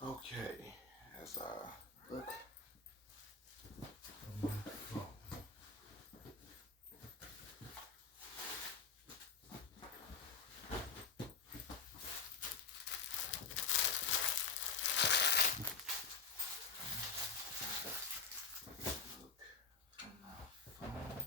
Okay, as I look on my phone. Look on my phone.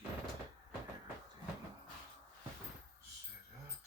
Get everything set up.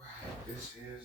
Alright, this is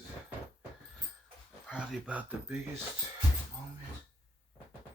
probably about the biggest moment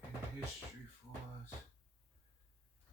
in history for us.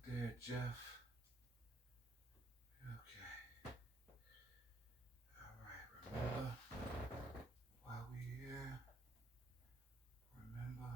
There, Jeff. Okay. Alright, remember why we here? Remember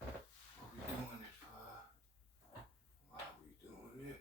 what we doing it for? Why we doing it?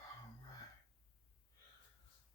Alright.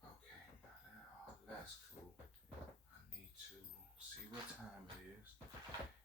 Okay, now that's cool. I need to see what time it is.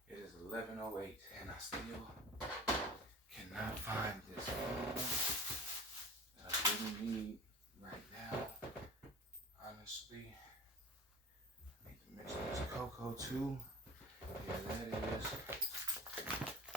It is 11:08 and I still cannot find this phone that I really need right now. Honestly, I need to mix this cocoa too. Yeah, that is.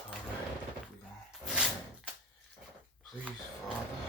Alright, we gonna please, Father,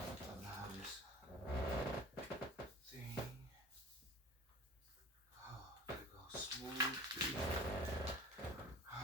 allow this thing to go smoothly. I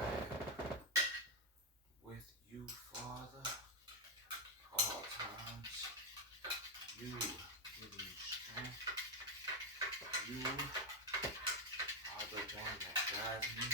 am with you, Father, all times. You give me strength. You are the one that guides me.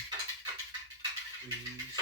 Please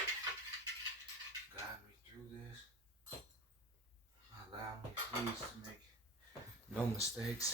guide me through this. Allow me, please, to make no mistakes.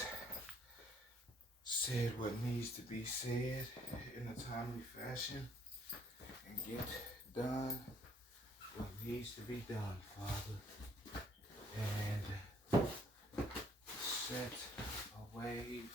Said what needs to be said in a timely fashion and get done what needs to be done, Father. And set a wave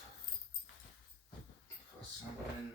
for something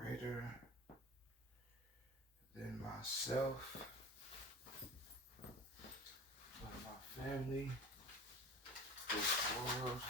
greater than myself, for my family, this world.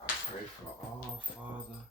I pray for all, Father.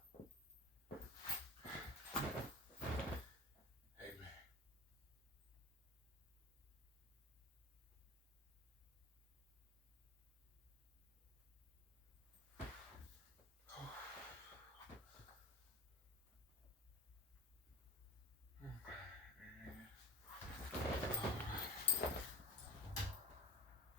Amen.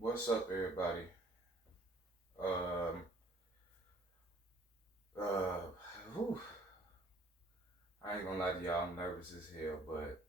What's up, everybody? Um, uh, whew, I ain't gonna lie to y'all, I'm nervous as hell, but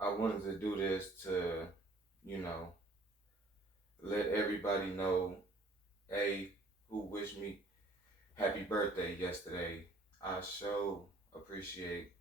I wanted to do this to, you know, let everybody know, A, who wished me happy birthday yesterday. I so appreciate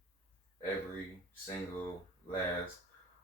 every single last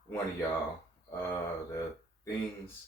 one of y'all. The things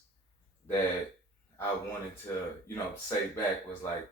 that I wanted to, say back was like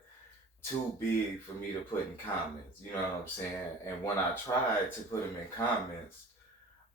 too big for me to put in comments. You know what I'm saying? And when I tried to put them in comments,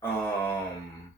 um,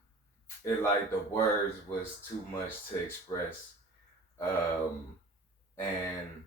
it like the words was too much to express. Um, and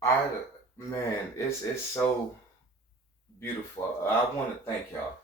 I, man, it's so beautiful. I want to thank y'all.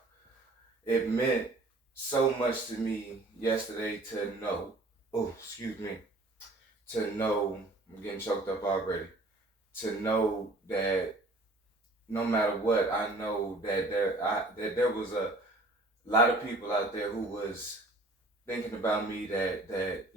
It meant so much to me yesterday to know. Oh, excuse me. To know, I'm getting choked up already. To know that no matter what, I know that there was a lot of people out there who was thinking about me that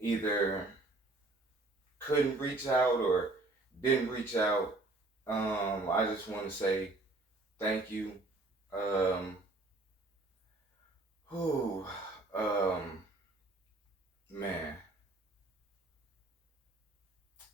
either couldn't reach out or didn't reach out. I just want to say thank you. Um, who, um, man,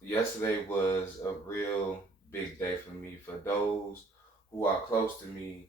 yesterday was a real big day for me. For those who are close to me,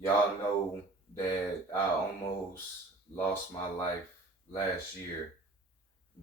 y'all know that I almost lost my life last year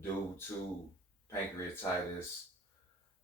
due to pancreatitis.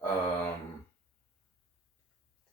Um,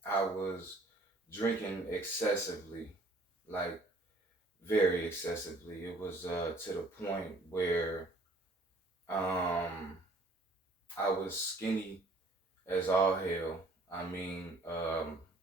I was drinking excessively, like very excessively. It was to the point where um, I was skinny as all hell. I mean,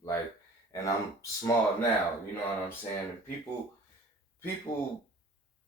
like, and I'm small now. You know what I'm saying? And people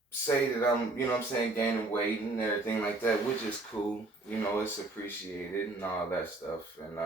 say that I'm, gaining weight and everything like that, which is cool. It's appreciated and all that stuff. And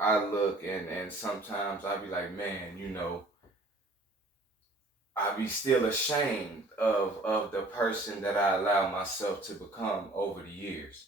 I look and sometimes I be like, man, I be still ashamed of the person that I allow myself to become over the years.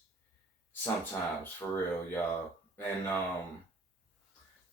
Sometimes, for real, y'all. And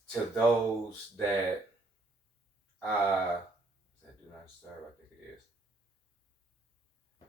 to those that is that do not disturb? I think it is.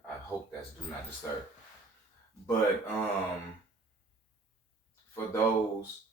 I hope that's do not disturb. But for those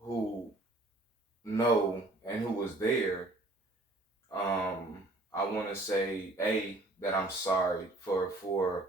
who know and who was there, I want to say that I'm sorry for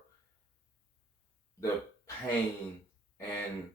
the pain and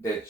that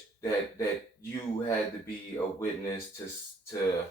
you had to be a witness to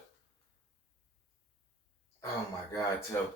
oh my God, to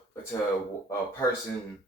a person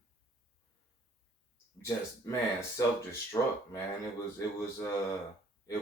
just, man, self destruct, man. It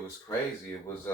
was crazy. It was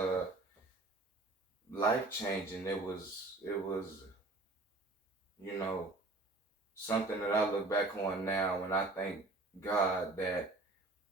life changing. It was you know something that I look back on now, and I thank God that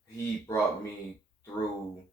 He brought me through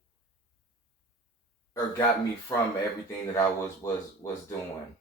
or got me from everything that I was doing.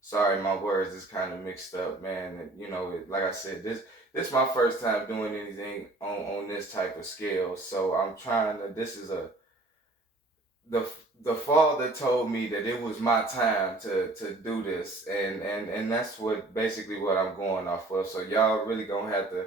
Sorry, my words is kind of mixed up, man. And, like I said, this is my first time doing anything on this type of scale. So I'm trying to. This is the the father told me that it was my time to do this, and that's what basically what I'm going off of. So y'all really gonna have to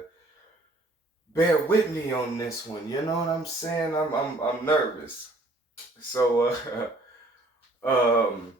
bear with me on this one. You know what I'm saying? I'm nervous. So um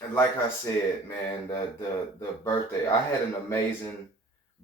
and like I said, man, the birthday. I had an amazing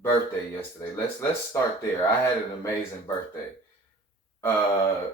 birthday yesterday. Let's start there. I had an amazing birthday. Uh,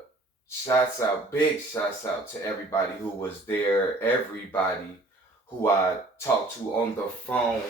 big shouts out to everybody who was there. Everybody who I talked to on the phone.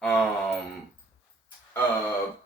Um,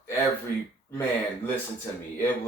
every man, listen to me. It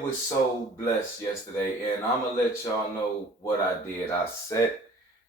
was so blessed yesterday, and I'm gonna let y'all know what I did. I sat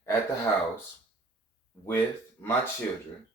at the house with my children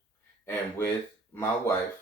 and with my wife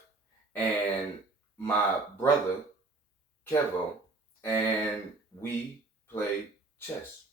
and my brother Kevo, and we played chess,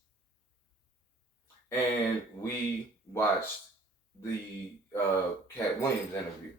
and we watched the Cat Williams interview.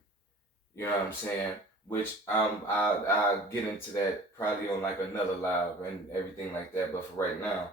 You know what I'm saying? Which I get into that probably on like another live and everything like that. But for right now,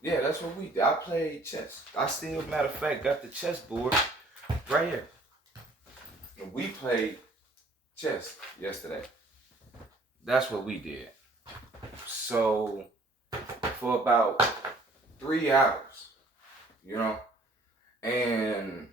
yeah, that's what we did. I played chess. I still, matter of fact, got the chessboard right here. And we played chess yesterday. That's what we did. So for about 3 hours, you know, and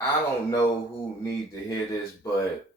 I don't know who need to hear this, but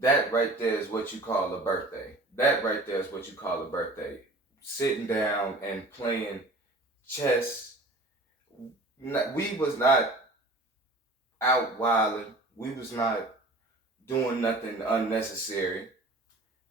that right there is what you call a birthday. That right there is what you call a birthday. Sitting down and playing chess. We was not out wilding. We was not doing nothing unnecessary.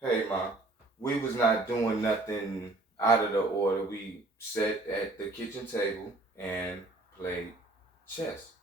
Hey, ma, we was not doing nothing out of the order. We sat at the kitchen table and played chess.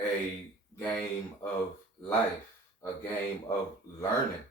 A game of life, a game of learning,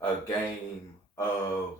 a game of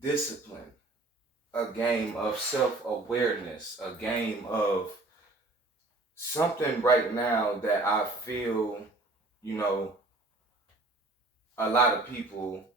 discipline, a game of self awareness, a game of something right now that I feel, you know, a lot of people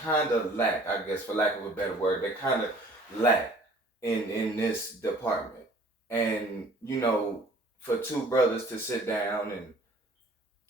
kind of lack, I guess, for lack of a better word, they kind of lack in this department. And you know, for two brothers to sit down and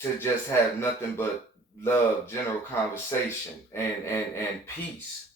to just have nothing but love, general conversation, and peace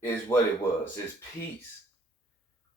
is what it was. It's peace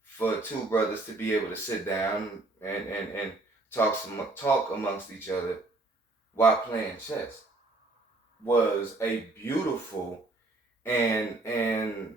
for two brothers to be able to sit down and talk amongst each other while playing chess was a beautiful and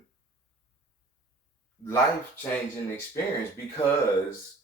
life changing experience because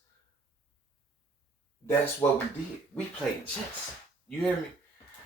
that's what we did. We played chess. You hear me?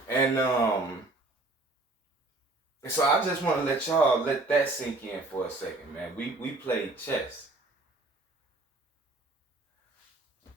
And so I just want to let y'all let that sink in for a second, man. We played chess.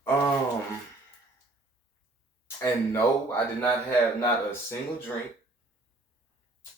Um and no, I did not have not a single drink.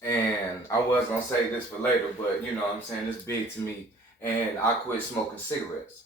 And I was gonna say this for later, but you know what I'm saying, it's big to me. And I quit smoking cigarettes.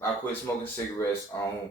I quit smoking cigarettes on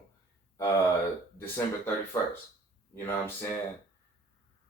December 31st. You know what I'm saying?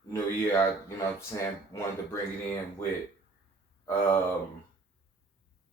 New Year, you know what I'm saying, wanted to bring it in with um,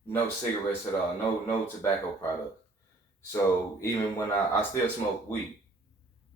no cigarettes at all, no tobacco products. So even when I still smoke weed,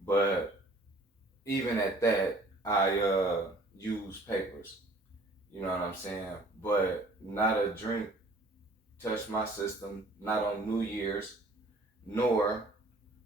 but even at that, I use papers. You know what I'm saying? But not a drink touched my system, not on New Year's, nor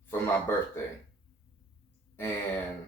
for my birthday. And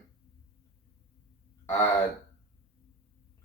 I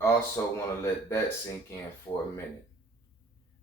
also want to let that sink in for a minute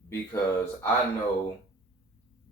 because I know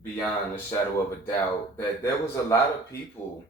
beyond a shadow of a doubt that there was a lot of people,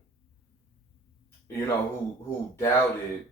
you know, who doubted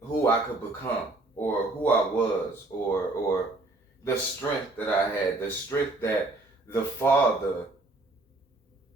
who I could become or who I was or the strength that I had, the strength that the Father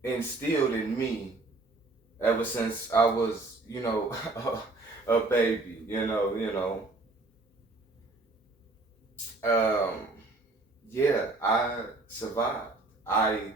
instilled in me ever since I was, you know, a baby, um, yeah, I survived. I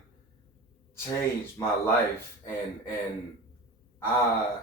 changed my life, and I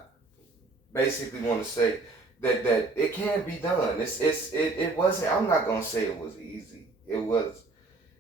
basically want to say that it can be done. It wasn't. I'm not gonna say it was easy. It was.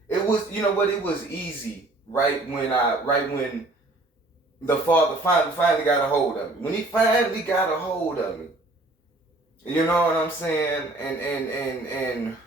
You know what? It was easy right when the Father finally got a hold of me. When He finally got a hold of me, you know what I'm saying? And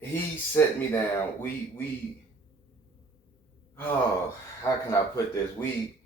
He set me down. We oh, how can I put this? We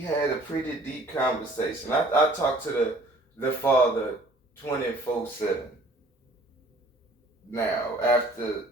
had a pretty deep conversation. I talked to the Father 24/7. Now after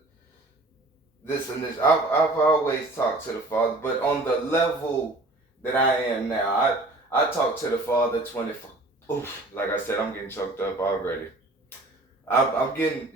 this and this, I've always talked to the Father, but on the level that I am now, I talk to the Father 24. Oof, like I said, I'm getting choked up already. I'm getting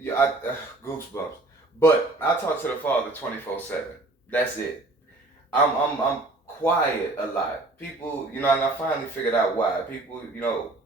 goosebumps. But I talk to the Father 24/7. That's it. I'm quiet a lot. People, and I finally figured out why. People,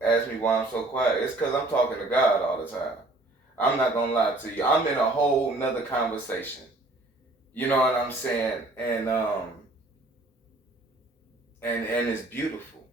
ask me why I'm so quiet. It's because I'm talking to God all the time. I'm not gonna lie to you. I'm in a whole nother conversation. You know what I'm saying? And it's beautiful.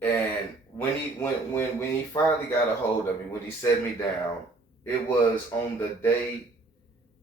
And when he finally got a hold of me, when he set me down, it was on the day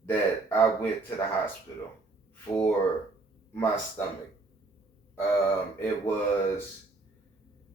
that I went to the hospital for my stomach. It was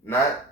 not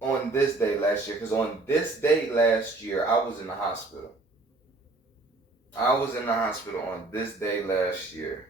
on this day last year, because on this day last year, I was in the hospital. I was in the hospital on this day last year.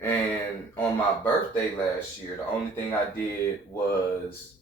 And on my birthday last year, the only thing I did was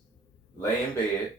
lay in bed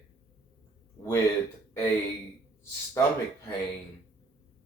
with a stomach pain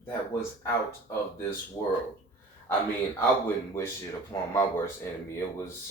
that was out of this world. I mean, I wouldn't wish it upon my worst enemy. It was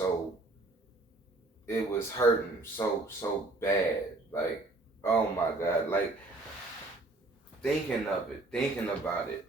hurting so bad. Like, oh my God. Like, thinking about it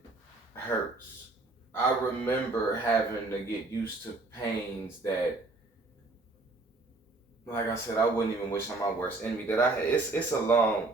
hurts. I remember having to get used to pains that, like I said, I wouldn't even wish on my worst enemy. That I had. It's a long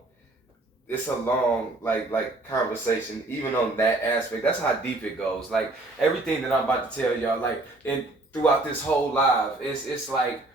like conversation. Even on that aspect, that's how deep it goes. Like everything that I'm about to tell y'all, like and throughout this whole live, it's like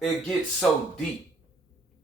it gets so deep.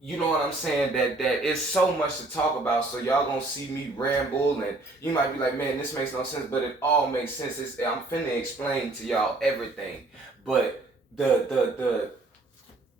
You know what I'm saying? That it's so much to talk about. So y'all gonna see me ramble, and you might be like, man, this makes no sense, but it all makes sense. I'm finna explain to y'all everything. But the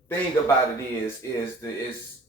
thing about it is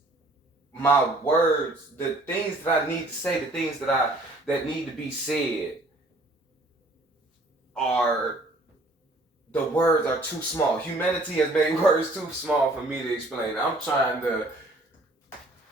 my words, the things that I need to say, the things that need to be said are the words are too small. Humanity has made words too small for me to explain.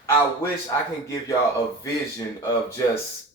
I wish I can give y'all a vision of just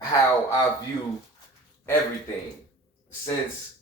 how I view everything since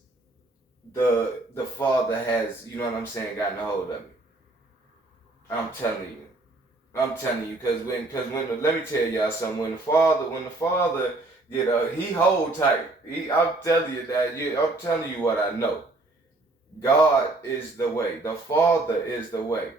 the Father has, you know what I'm saying, gotten a hold of me. I'm telling you. Because when let me tell y'all something. When the father, he hold tight. I'm telling you that. I'm telling you what I know. God is the way. The Father is the way.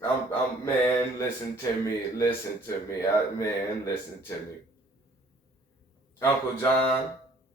Man. Listen to me. Listen to me. Man, listen to me. Uncle John,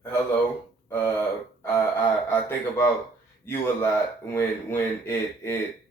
hello. I think about you a lot when it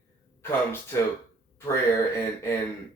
comes to prayer and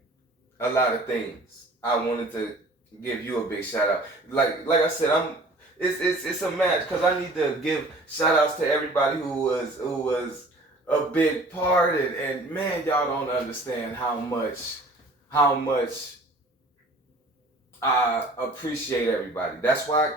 a lot of things. I wanted to give you a big shout out. Like I said, it's a match because I need to give shout outs to everybody who was a big part and man, y'all don't understand how much I appreciate everybody. That's why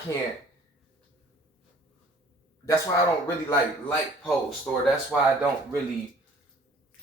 I don't really like post, or that's why I don't really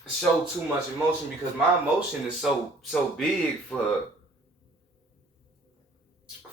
show too much emotion, because my emotion is so big for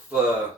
for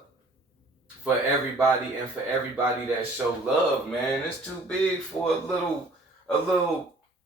everybody, and for everybody that show love, man. It's too big for a little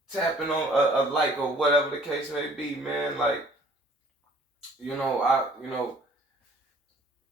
tapping on a like or whatever the case may be, man. Like,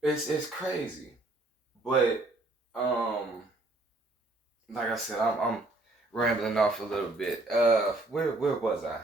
it's crazy. But um like I said, I'm rambling off a little bit. Where was I?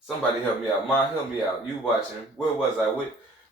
Somebody help me out. Mom, help me out. You watching? Where was I?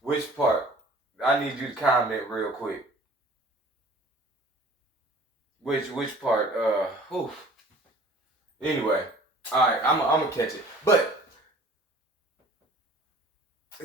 Which part? I need you to comment real quick. Which part? Whew. Anyway, all right. I'm gonna catch it. But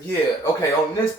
yeah, okay. On this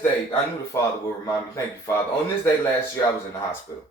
day, I knew the Father would remind me. Thank you, Father. On this day last year, I was in the hospital.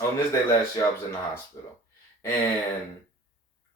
On this day last year, I was in the hospital, and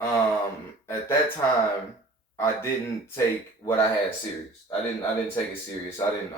at that time, I didn't take what I had serious. I didn't take it serious. I didn't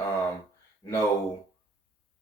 know.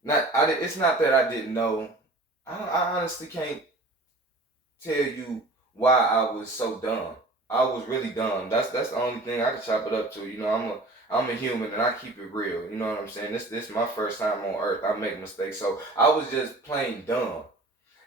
Not I. It's not that I didn't know. I honestly can't tell you why I was so dumb. I was really dumb. That's the only thing I can chop it up to. I'm a human and I keep it real. You know what I'm saying? This is my first time on earth. I make mistakes. So I was just plain dumb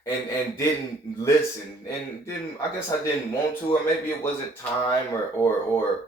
and didn't listen and didn't I guess I didn't want to, or maybe it wasn't time, or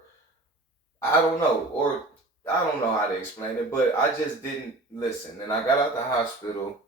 I don't know, or I don't know how to explain it, but I just didn't listen. And I got out the hospital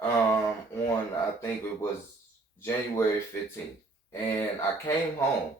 on I think it was January 15th. And I came home,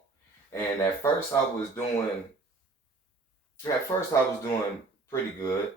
and at first I was doing pretty good.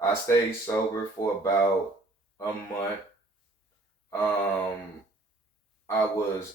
I stayed sober for about a month. Um, I was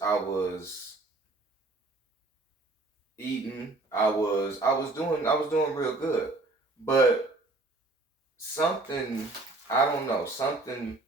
eating. I was doing real good, but something, I don't know, something,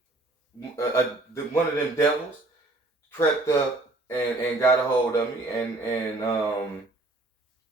one of them devils crept up and got a hold of me, and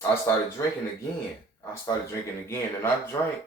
I started drinking again. And I drank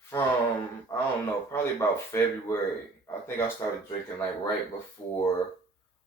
from, I don't know, probably about February. I think I started drinking like right before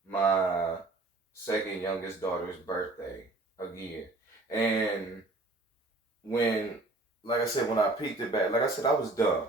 my second youngest daughter's birthday again. And when, like I said, when I peeked it back, like I said, I was dumb.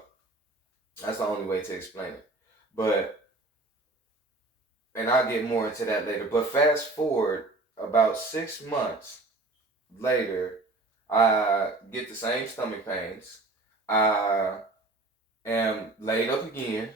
That's the only way to explain it. But, and I'll get more into that later. But fast forward about 6 months later, I get the same stomach pains. I am laid up again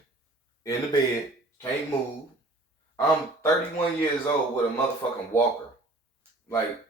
in the bed, can't move. I'm 31 years old with a motherfucking walker. Like,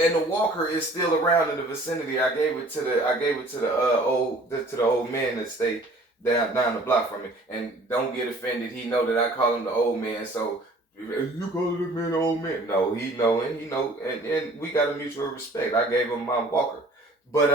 and the walker is still around in the vicinity. I gave it to the old man that stayed down the block from me. And don't get offended. He know that I call him the old man. So you call the man the old man? No, and we got a mutual respect. I gave him my walker, but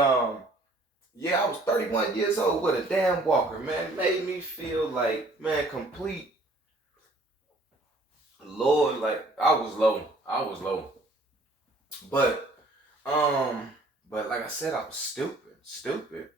yeah, I was 31 years old with a damn walker, man. It made me feel like, man, complete Lord, like I was low. I was low. But um but like I said, I was stupid. Stupid.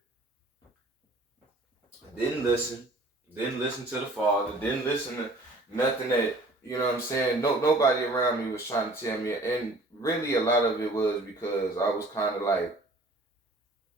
Didn't listen. Didn't listen to the father. Didn't listen to nothing that, you know what I'm saying? Nobody around me was trying to tell me, and really a lot of it was because I was kind of like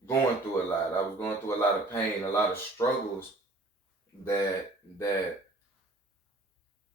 going through a lot. I was going through a lot of pain, a lot of struggles that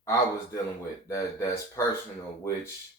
I was dealing with, that's personal, which,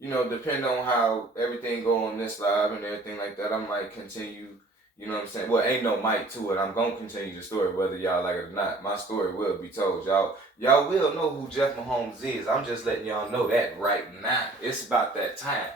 depending on how everything go on this live and everything like that, I might continue, you know what I'm saying? Well, ain't no might to it. I'm gonna continue the story whether y'all like it or not. My story will be told. Y'all will know who Jeff Mahomes is. I'm just letting y'all know that right now. It's about that time.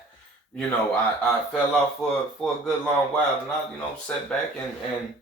I fell off for a good long while, and I, sat back and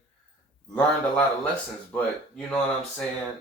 learned a lot of lessons, but you know what I'm saying?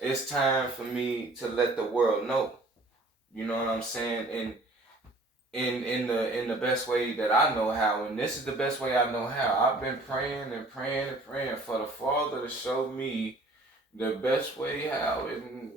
It's time for me to let the world know. You know what I'm saying? And in the best way that I know how, and this is the best way I know how. I've been praying and praying and praying for the Father to show me the best way how, and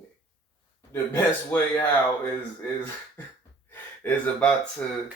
the best way how is is about to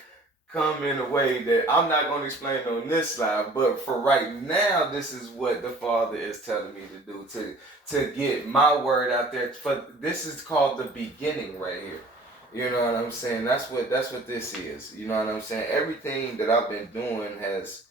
come in a way that I'm not going to explain on this live, but for right now, this is what the Father is telling me to do, to get my word out there. For this is called the beginning right here. You know what I'm saying? That's what this is. You know what I'm saying? Everything that I've been doing has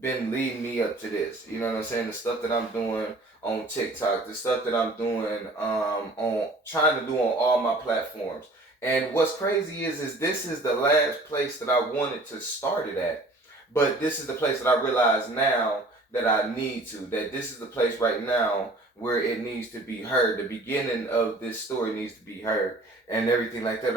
been leading me up to this. You know what I'm saying? The stuff that I'm doing on TikTok, the stuff that I'm doing on trying to do on all my platforms. And what's crazy is this is the last place that I wanted to start it at. But this is the place that I realize now that I need to. That this is the place right now where it needs to be heard. The beginning of this story needs to be heard and everything like that.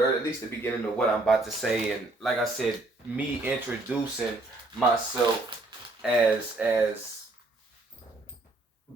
Or at least the beginning of what I'm about to say. And like I said, me introducing myself as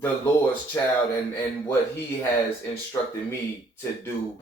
the Lord's child, and what He has instructed me to do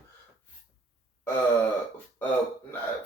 uh uh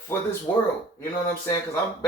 for this world. You know what I'm saying? Because I'm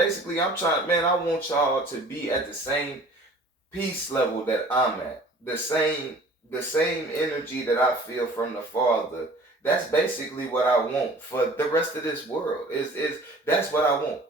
trying, man. I want y'all to be at the same peace level that I'm at. The same energy that I feel from the Father. That's basically what I want for the rest of this world. Is That's what I want,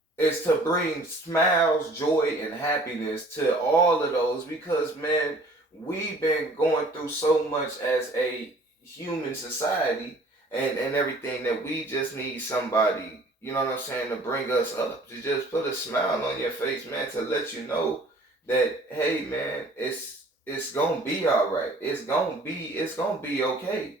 is to bring smiles, joy, and happiness to all of those, because, man, we've been going through so much as a human society, and everything, that we just need somebody, you know what I'm saying, to bring us up, to just put a smile on your face, man, to let you know that, hey, man, it's gonna be all right. It's gonna be okay.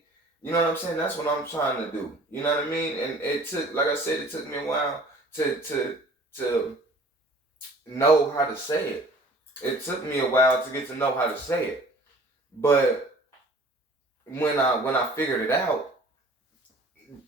You know what I'm saying? That's what I'm trying to do. You know what I mean? And it took, like I said, it took me a while to know how to say it. It took me a while to get to know how to say it. But when I figured it out,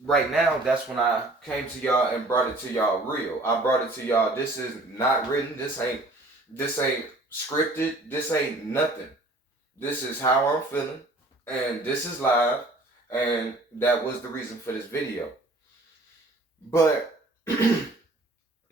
right now, that's when I came to y'all and brought it to y'all real. I brought it to y'all. This is not written. This ain't scripted. This ain't nothing. This is how I'm feeling, and this is live, and that was the reason for this video. But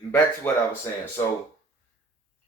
back to what I was saying. So,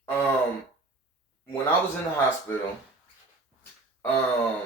when I was in the hospital, I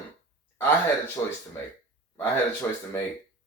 had a choice to make.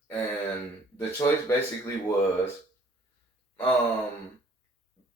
And the choice basically was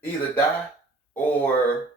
either die or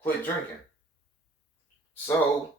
quit drinking. So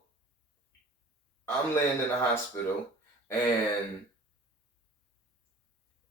I'm laying in the hospital, and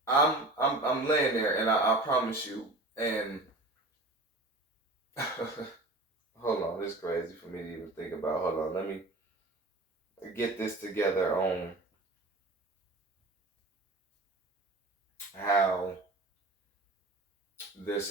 I'm laying there, and I promise you, and hold on, it's crazy for me to even think about. Hold on, let me get this together on how this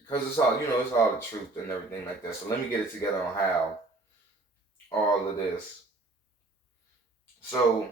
because it's all, it's all the truth and everything like that. So let me get it together on how all of this. So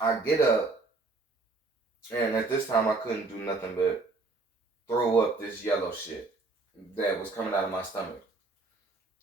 I get up, and at this time I couldn't do nothing but throw up this yellow shit that was coming out of my stomach,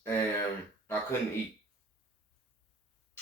and I couldn't eat.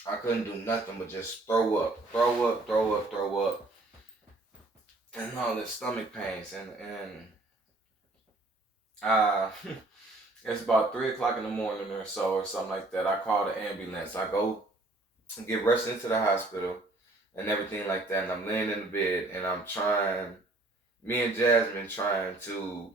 I couldn't do nothing but just throw up, and all this stomach pains, and it's about 3 o'clock in the morning or so, or something like that. I call the ambulance. I go get rushed into the hospital and everything like that, and I'm laying in the bed, and I'm trying, me and Jasmine trying to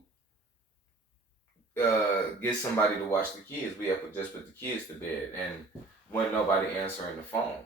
get somebody to watch the kids. We have to just put the kids to bed, and wasn't nobody answering the phone.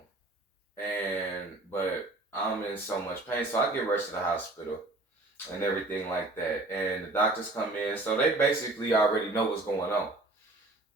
But I'm in so much pain, so I get rushed to the hospital and everything like that. And the doctors come in, so they basically already know what's going on.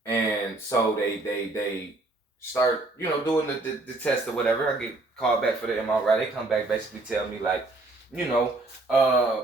And so they start, doing the test or whatever. I get called back for the MRI. They come back, basically tell me like, yeah,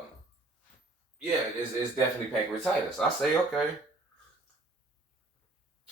it's definitely pancreatitis. I say, okay.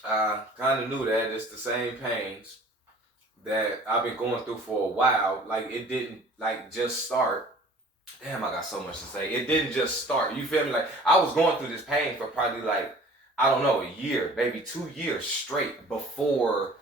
I kind of knew that. It's the same pains that I've been going through for a while. Like, it didn't just start. Damn, I got so much to say. It didn't just start. You feel me? Like, I was going through this pain for probably I don't know, a year, maybe 2 years straight before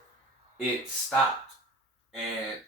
it stopped. And,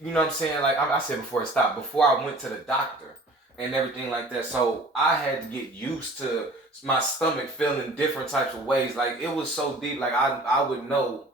you know what I'm saying? Like I said, before it stopped, before I went to the doctor and everything like that. So I had to get used to my stomach feeling different types of ways. Like, it was so deep. Like, I would know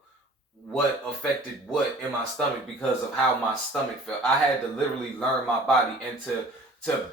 what affected what in my stomach because of how my stomach felt. I had to literally learn my body and to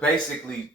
basically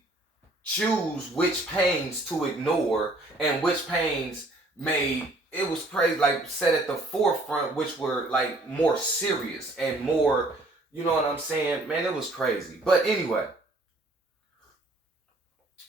choose which pains to ignore and which pains made, it was crazy, like, set at the forefront, which were like more serious and more, you know what I'm saying? Man, it was crazy. But anyway,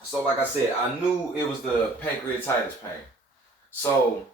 so like I said, I knew it was the pancreatitis pain. So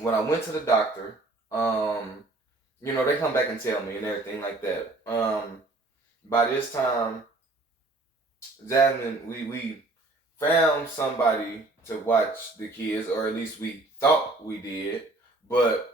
when I went to the doctor, they come back and tell me and everything like that. By this time, Jasmine, we found somebody to watch the kids, or at least we thought we did, but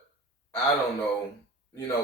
I don't know,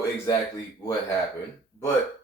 exactly what happened. But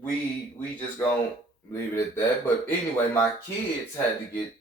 we just gonna leave it at that. But anyway, my kids had to get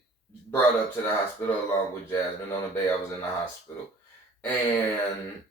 brought up to the hospital along with Jasmine on the day I was in the hospital. And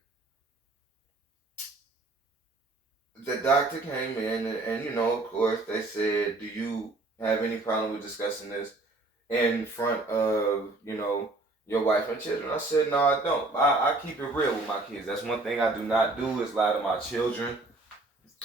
the doctor came in, and of course, they said, do you have any problem with discussing this in front of, your wife and children? I said, no, I don't. I keep it real with my kids. That's one thing I do not do, is lie to my children.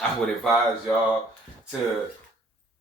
I would advise y'all to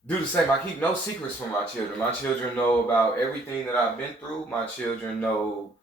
do the same. I keep no secrets from my children. My children know about everything that I've been through. My children know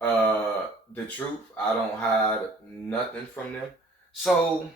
the truth. I don't hide nothing from them. So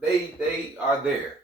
they are there.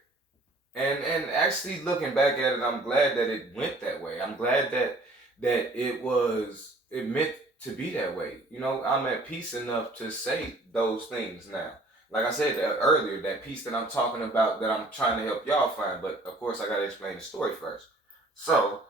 And actually, looking back at it, I'm glad that it went that way. I'm glad that it meant to be that way. I'm at peace enough to say those things now. Like I said earlier, that peace that I'm talking about, that I'm trying to help y'all find. But of course, I got to explain the story first. So,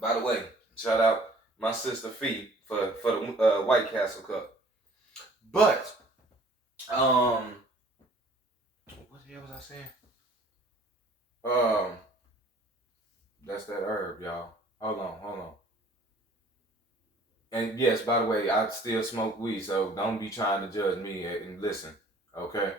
by the way, shout out my sister fee for the White Castle Cup. But what the hell was I saying? Um, that's that herb, y'all. Hold on. And yes, by the way, I still smoke weed, so don't be trying to judge me and listen. Okay.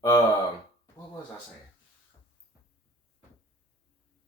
What was I saying?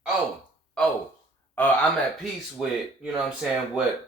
Oh, oh. I'm at peace with, you know what I'm saying, what,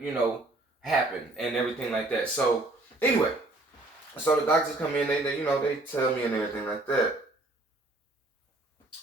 happened and everything like that. So anyway, so the doctors come in, they tell me and everything like that.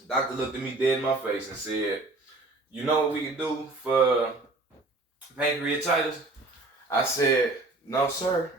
The doctor looked at me dead in my face and said, "You know what we can do for pancreatitis?" I said, "No, sir.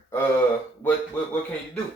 What can you do?"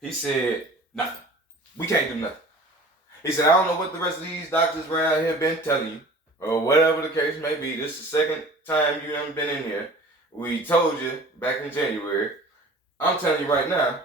He said, "Nothing. We can't do nothing." He said, "I don't know what the rest of these doctors around here been telling you, or whatever the case may be. This is the second time you haven't been in here. We told you back in January. I'm telling you right now,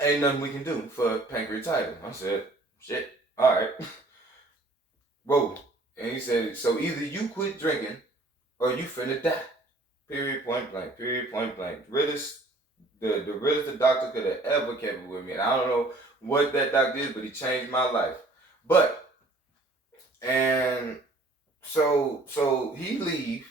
ain't nothing we can do for pancreatitis." I said, "Shit. All right." Whoa. And he said, "So either you quit drinking or you finna die. Period, point blank. Period, point blank." Realest, the realest the doctor could have ever kept it with me. And I don't know what that doctor is, but he changed my life. But, and so he leave.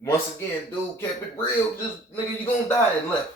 Once again, dude kept it real. Just, nigga, you gonna die, and left.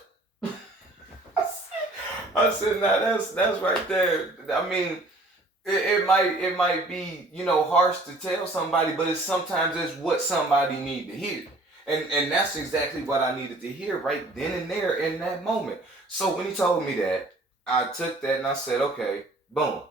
I said, nah, that's right there. I mean, it might be, harsh to tell somebody, but sometimes it's what somebody need to hear. And that's exactly what I needed to hear right then and there in that moment. So when he told me that, I took that and I said, okay, boom.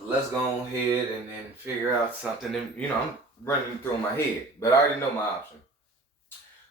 Let's go ahead and figure out something. And, I'm running it through my head, but I already know my option.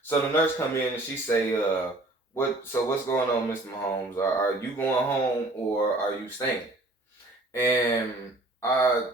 So the nurse come in and she say, what's going on, Mr. Mahomes? Are you going home or are you staying? And I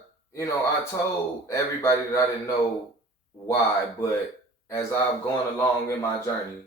told everybody that I didn't know why, but as I've gone along in my journey,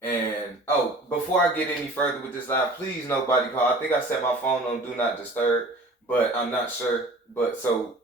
and before I get any further with this live, please nobody call. I think I set my phone on do not disturb, but I'm not sure. But so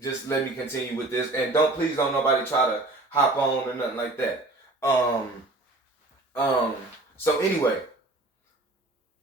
just let me continue with this, and please don't nobody try to hop on or nothing like that. Um, um. So anyway,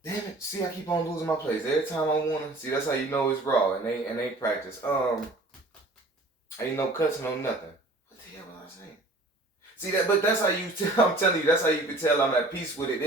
damn it! See, I keep on losing my place every time I wanna. See, that's how you know it's raw and they practice. Ain't no cuts, no nothing. What the hell was I saying? See that, but that's how you. I'm telling you, that's how you can tell I'm at peace with it.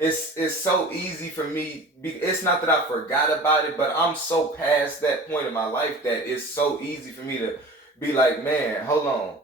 It's so easy for me. It's not that I forgot about it, but I'm so past that point in my life that it's so easy for me to be like, man, hold on.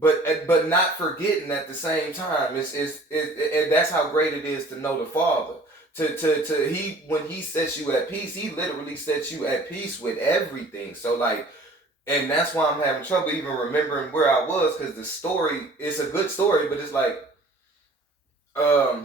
But not forgetting at the same time. And that's how great it is to know the Father. He when he sets you at peace, he literally sets you at peace with everything. So like, and that's why I'm having trouble even remembering where I was, because the story, it's a good story, but it's like, the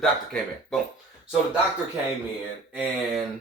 doctor came in, boom. So the doctor came in and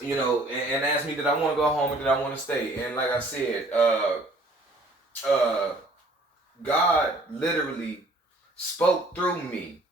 and asked me, did I want to go home or did I want to stay? And like I said, God literally spoke through me.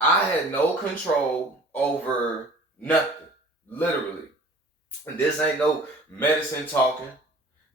I had no control over nothing, literally. And this ain't no medicine talking.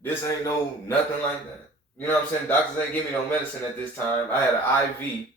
This ain't no nothing like that. You know what I'm saying? Doctors ain't give me no medicine at this time. I had an IV.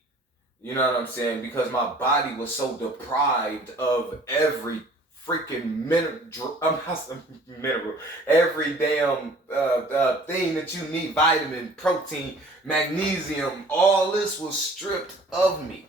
You know what I'm saying? Because my body was so deprived of every freaking mineral, every damn thing that you need, vitamin, protein, magnesium, all this was stripped of me.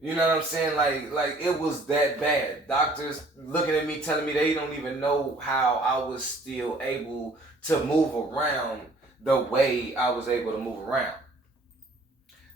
You know what I'm saying? Like it was that bad. Doctors looking at me, telling me they don't even know how I was still able to move around the way I was able to move around.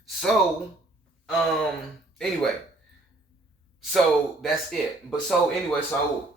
So, anyway, so that's it. But so anyway, so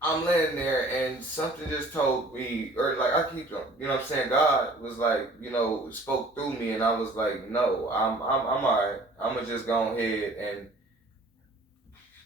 I'm laying there and something just told me, or like I keep, you know what I'm saying? God was like, spoke through me, and I was like, no, I'm alright. I'm gonna just go ahead and,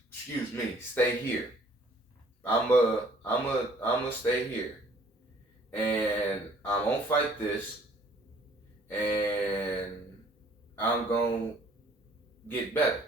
excuse me, stay here. I'm a stay here, and I'm gonna fight this, and I'm gonna get better.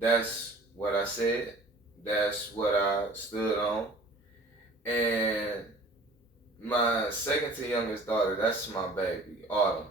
That's what I said. That's what I stood on. And my second to youngest daughter, that's my baby, Autumn.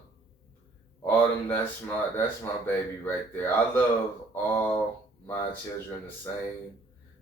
Autumn, that's my baby right there. I love all my children the same,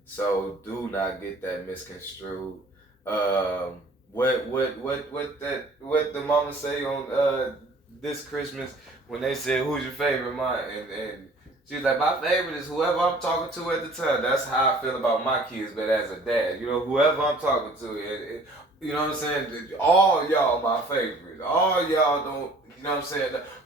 so do not get that misconstrued. Um, what the mama say on this Christmas when they said who's your favorite? Mine and she's like, my favorite is whoever I'm talking to at the time. That's how I feel about my kids, but as a dad, whoever I'm talking to, you know what I'm saying? All y'all my favorites. All y'all don't, you know what I'm saying?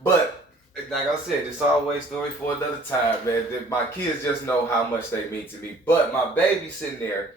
But like I said, it's always story for another time, man. My kids just know how much they mean to me. But my baby sitting there,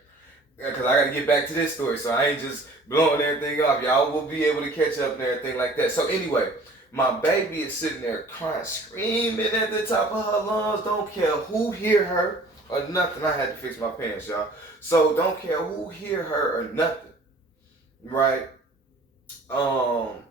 because I got to get back to this story, so I ain't just blowing everything off. Y'all will be able to catch up and everything like that. So anyway, my baby is sitting there crying, screaming at the top of her lungs. Don't care who hear her or nothing. I had to fix my pants, y'all. So don't care who hear her or nothing, right? Um,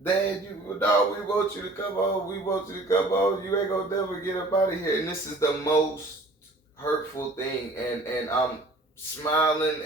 Dad, dog, we want you to come home. We want you to come home. You ain't gonna never get up out of here. And this is the most hurtful thing. And I'm smiling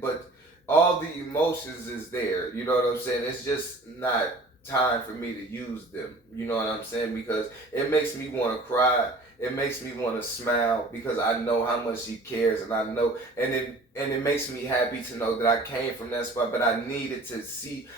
but all the emotions is there. You know what I'm saying? It's just not time for me to use them. You know what I'm saying? Because it makes me want to cry. It makes me want to smile because I know how much she cares, and I know, and it makes me happy to know that I came from that spot. But I needed to see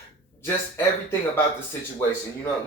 just everything about the situation. You know,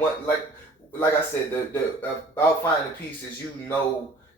like I said, the about finding peace is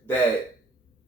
that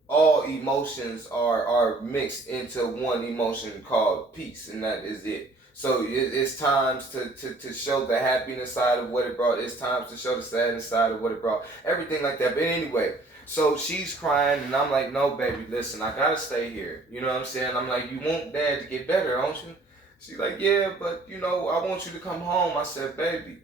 all emotions are mixed into one emotion called peace, and that is it. So it's times to show the happiness side of what it brought. It's times to show the sadness side of what it brought. Everything like that. But anyway, so she's crying, and I'm like, no, baby, listen, I gotta stay here. You know what I'm saying? I'm like, you want Dad to get better, don't you? She's like, yeah, but I want you to come home. I said, baby,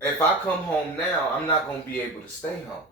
if I come home now, I'm not gonna be able to stay home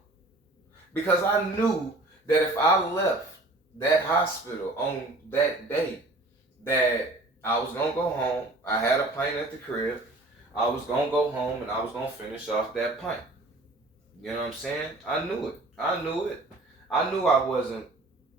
because I knew that if I left that hospital on that day, that I was gonna go home. I had a pint at the crib. I was gonna go home and I was gonna finish off that pint. You know what I'm saying? I knew it. I knew it. I knew I wasn't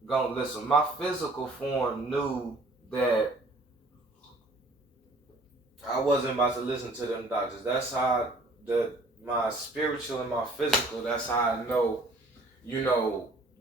gonna listen. My physical form knew that I wasn't about to listen to them doctors. That's how my spiritual and my physical. That's how I know.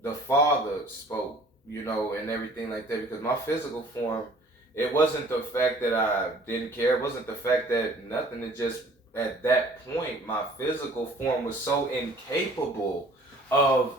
The Father spoke. And everything like that. Because my physical form, it wasn't the fact that I didn't care. It wasn't the fact that nothing. It just at that point, my physical form was so incapable of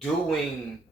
doing.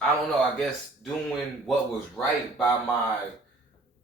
I don't know. I guess doing what was right by my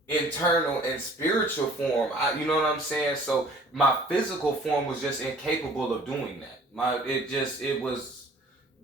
internal and spiritual form. You know what I'm saying? So my physical form was just incapable of doing that.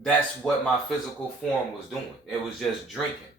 That's what my physical form was doing. It was just drinking,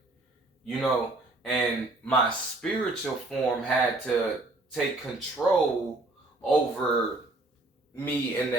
and my spiritual form had to take control over me and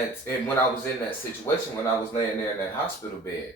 when I was in that situation, when I was laying there in that hospital bed,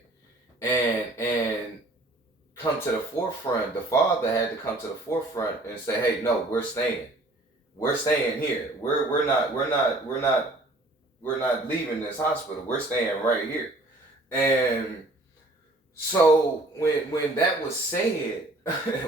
and come to the forefront. The Father had to come to the forefront and say, "Hey, no, we're staying. We're staying here. We're not leaving this hospital. We're staying right here." And so when that was said,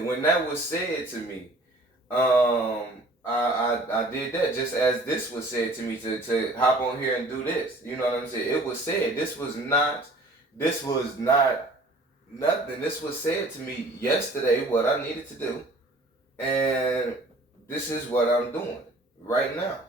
when that was said to me, I did that just as this was said to me to hop on here and do this. You know what I'm saying? It was said. This was not nothing. This was said to me yesterday, what I needed to do, and this is what I'm doing right now.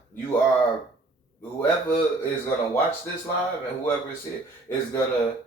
Whoever is gonna watch this live and whoever is here is gonna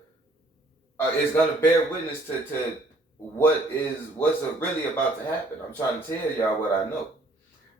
bear witness to what's really about to happen. I'm trying to tell y'all what I know,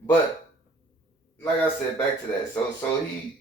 but like I said, back to that. So he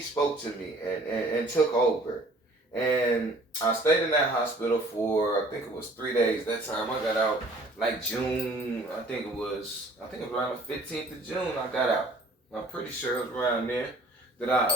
spoke to me and took over. And I stayed in that hospital for, I think it was 3 days. That time I got out like June. I think it was around the 15th of June I got out. I'm pretty sure it was around there that I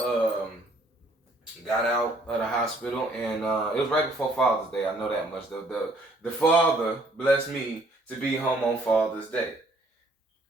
got out of the hospital, and it was right before Father's Day. I know that much. The Father blessed me to be home on Father's Day.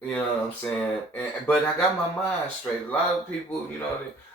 You know what I'm saying? But I got my mind straight. A lot of people,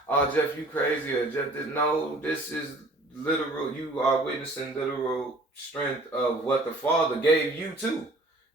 oh, Jeff, you crazy, or Jeff, no, this is literal. You are witnessing literal strength of what the Father gave you too.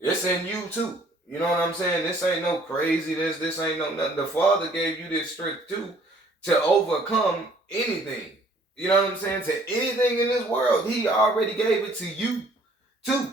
It's in you too. You know what I'm saying? This ain't no craziness. This ain't no nothing. The Father gave you this strength too to overcome anything. You know what I'm saying? To anything in this world, He already gave it to you too.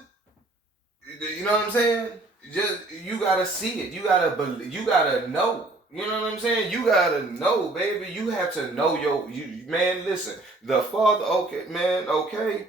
You know what I'm saying? Just you gotta see it. You gotta believe. You gotta know. You know what I'm saying? You gotta know, baby. You have to know you man. Listen, the Father. Okay, man. Okay,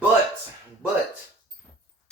but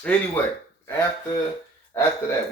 anyway, after that,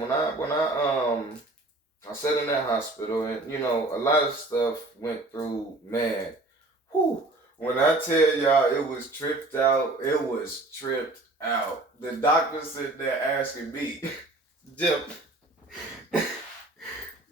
I sat in that hospital, and a lot of stuff went through. Man, whew. When I tell y'all, it was tripped out. It was tripped out. The doctor sitting there asking me, Jim,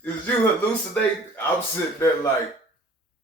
is you hallucinating? I'm sitting there like,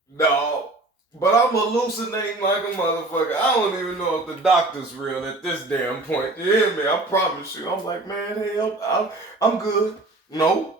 no. But I'm hallucinating like a motherfucker. I don't even know if the doctor's real at this damn point. You hear me? I promise you. I'm like, man, hell, I'm good. No.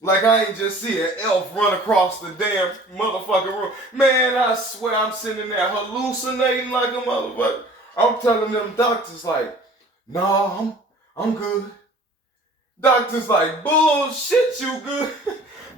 Like I ain't just see an elf run across the damn motherfucking room. Man, I swear I'm sitting there hallucinating like a motherfucker. I'm telling them doctors like, no, I'm good. Doctors like, bullshit, you good.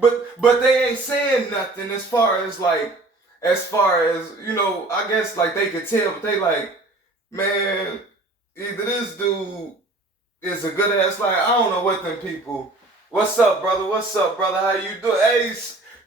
but they ain't saying nothing as far as I guess like they could tell, but they like, man, either this dude is a good ass, like, I don't know what them people. What's up, brother? What's up, brother? How you doing? Hey,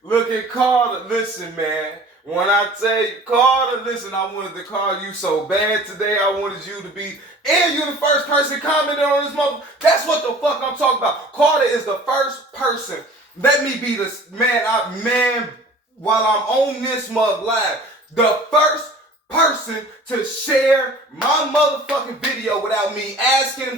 look at Carter. Listen, man. When I tell you, Carter, listen, I wanted to call you so bad today. I wanted you to be, and you the first person commenting on this mother. That's what the fuck I'm talking about. Carter is the first person. Let me be the man, while I'm on this mug live, the first person to share my motherfucking video without me asking,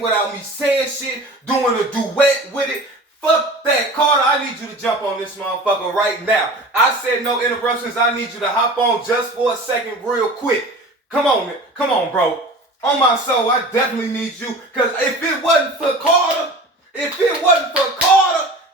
without me saying shit, doing a duet with it. Fuck that, Carter. I need you to jump on this motherfucker right now. I said no interruptions. I need you to hop on just for a second real quick. Come on, man. Come on, bro. On my soul, I definitely need you. Because if it wasn't for Carter,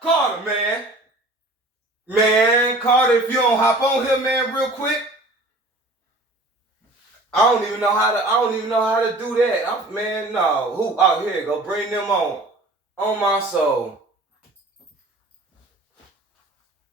Carter, man, Carter, if you don't hop on here, man, real quick, I don't even know how to do that. Man, no. Who? Oh, here, go bring them on. On my soul.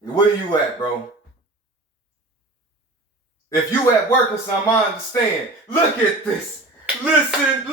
Where you at, bro? If you at work or something, I understand. Look at this. Listen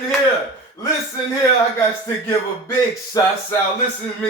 here. Listen here. I got to give a big shout out. Listen to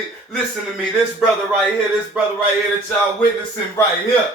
me. This brother right here that y'all witnessing right here.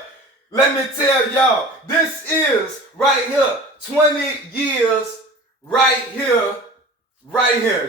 Let me tell y'all, this is right here, 20 years right here.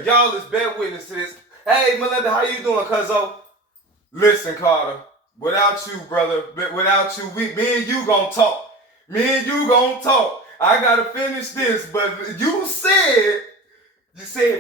Y'all is bear witness to this. Hey, Melinda, how you doing, cuzzo? Listen, Carter, without you, brother, without you, me and you gonna talk. I gotta finish this, but you said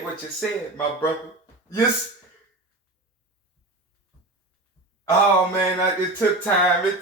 what you said, my brother. Yes. Oh man, it took time.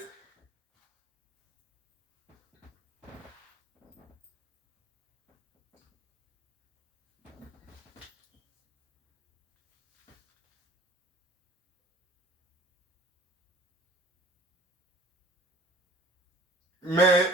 Man.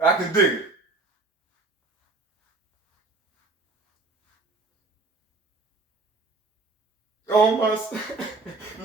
I can dig it. Oh my.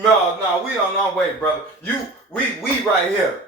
No, we on our way, brother. We right here.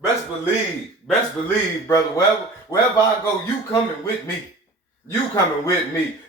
Best believe, brother. Wherever I go, you coming with me.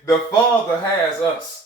The Father has us.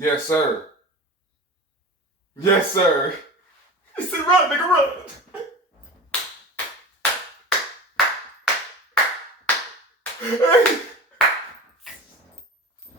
Yes, sir. Yes, sir. He said, run, nigga, run.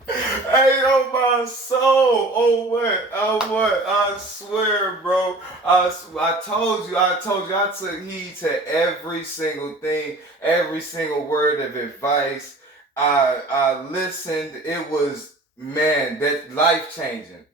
Hey, oh my soul. Oh what? I swear, bro. I told you, I took heed to every single thing, every single word of advice. I listened. It was, man, that life changing.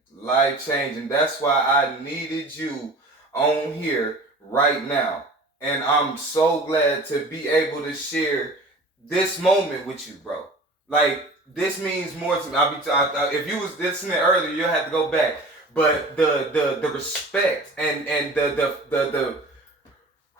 That's why I needed you on here right now. And I'm so glad to be able to share this moment with you, bro. Like, this means more to me. If you was listening earlier, you'll have to go back. But the respect and the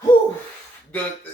whew,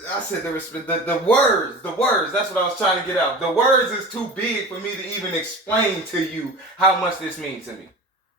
I said the respect, the words. That's what I was trying to get out. The words is too big for me to even explain to you how much this means to me.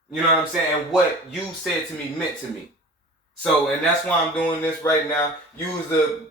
You know what I'm saying? And what you said to me meant to me. So, and that's why I'm doing this right now. Use the.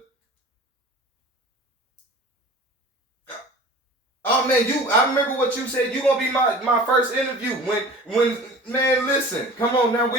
Oh man, I remember what you said. You gonna be my first interview. When man, listen, come on now.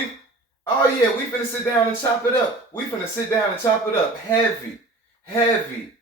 Oh yeah, we finna sit down and chop it up. We finna sit down and chop it up. Heavy, heavy.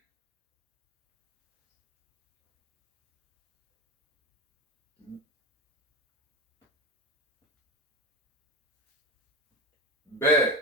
Bet.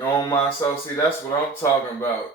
On my soul, see, that's what I'm talking about.